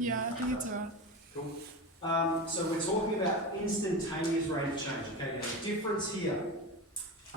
Yeah, I think it's alright. Cool. So we're talking about instantaneous rate of change. Okay, now the difference here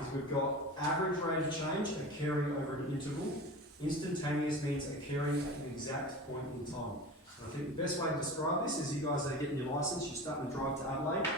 is we've got average rate of change occurring over an interval. Instantaneous means occurring at an exact point in time. And I think the best way to describe this is you guys are getting your license, you're starting to drive to Adelaide,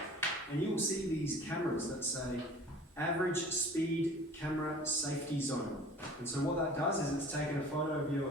and you'll see these cameras that say average speed camera safety zone. And so what that does is it's taking a photo of your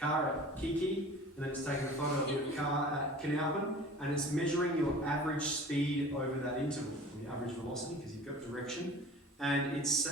car at Kiki, and then it's taking a photo of your car at Canalban, and it's measuring your average speed over that interval, or your average velocity, because you've got direction, and it's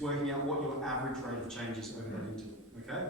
working out what your average rate of change is over that interval. Okay.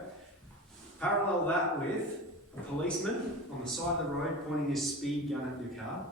Parallel that with a policeman on the side of the road pointing his speed gun at your car.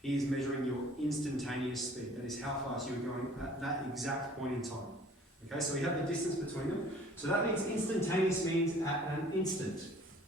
He is measuring your instantaneous speed. That is how fast you are going at that exact point in time. Okay, so we have the distance between them. So that means instantaneous means at an instant,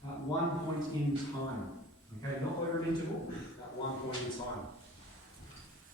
at one point in time. Okay, not over an interval, at one point in time.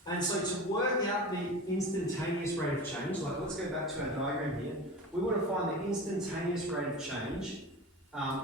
And so to work out the instantaneous rate of change, like let's go back to our diagram here, we want to find the instantaneous rate of change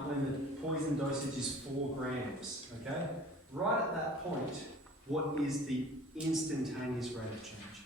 when the poison dosage is 4 grams. Okay, right at that point, what is the instantaneous rate of change?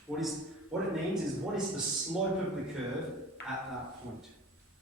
What it means is what is the slope of the curve at that point?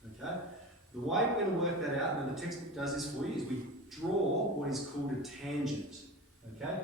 Okay? The way we're going to work that out, and the textbook does this for you, is we draw what is called a tangent. Okay?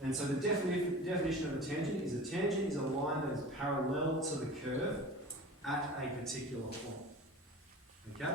And so the definition of a tangent is a line that is parallel to the curve at a particular point. Okay?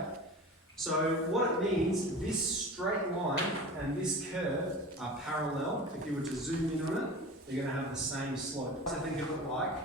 So what it means, this straight line and this curve are parallel. If you were to zoom in on it, they're going to have the same slope. So think of it like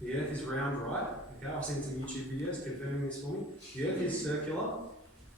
the Earth is round, right? Okay, I've seen some YouTube videos confirming this for me. The Earth is circular,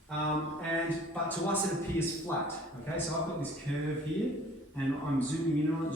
but to us it appears flat. Okay, so I've got this curve here, and I'm zooming in on it.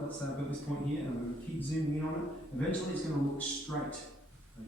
Let's say I've got this point here, and I'm going to keep zooming in on it. Eventually it's going to look straight.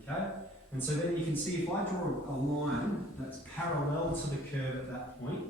Okay. And so then you can see if I draw a line that's parallel to the curve at that point,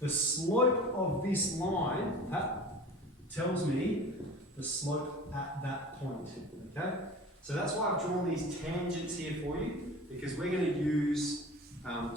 the slope of this line, that tells me the slope at that point. Okay? So that's why I've drawn these tangents here for you, because we're going to use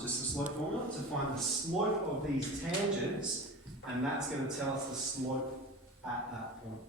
just the slope formula to find the slope of these tangents, and that's going to tell us the slope at that point.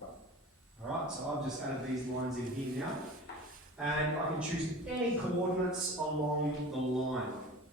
Alright, so I've just added these lines in here now. And I can choose any coordinates along the line,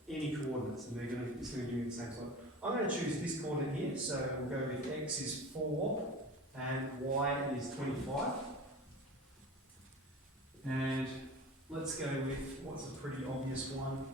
any coordinates, and it's going to give me the same slope. I'm going to choose this coordinate here, so we'll go with x is 4 and y is 25. And let's go with what's a pretty obvious one,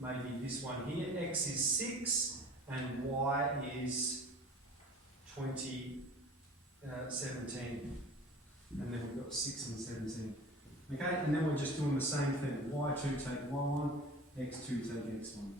maybe this one here. X is 6 and y is 17. And then we've got 6 and 17. Okay, and then we're just doing the same thing. Y2 take y1, x2 take x1.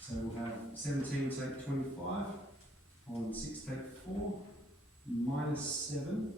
So we'll have 17 take 25, on 6 take 4, minus 7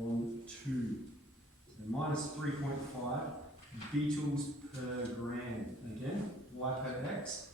on 2. So minus 3.5 beetles per gram. Again, y per x.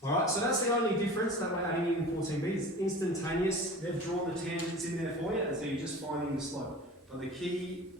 Alright, so that's the only difference that we're adding in 14b. It's instantaneous. They've drawn the tangents in there for you, and so you're just finding the slope. But the key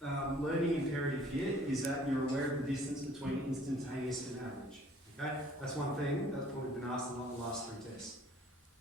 learning imperative here is that you're aware of the distance between instantaneous and average. Okay? That's one thing that's probably been asked in like the last 3 tests.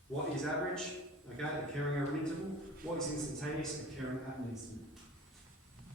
What is average? Okay, occurring over an interval. What is instantaneous? Occurring at an instant.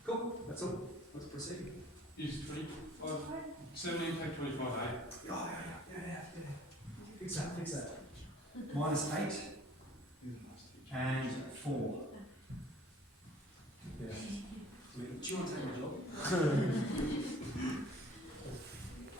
Cool, that's all. Let's proceed. Is 25, 17 take 25, eh? Oh, yeah. Fix that. Minus 8 and 4. Yeah. Do you want to take my job?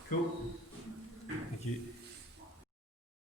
Cool. Thank you.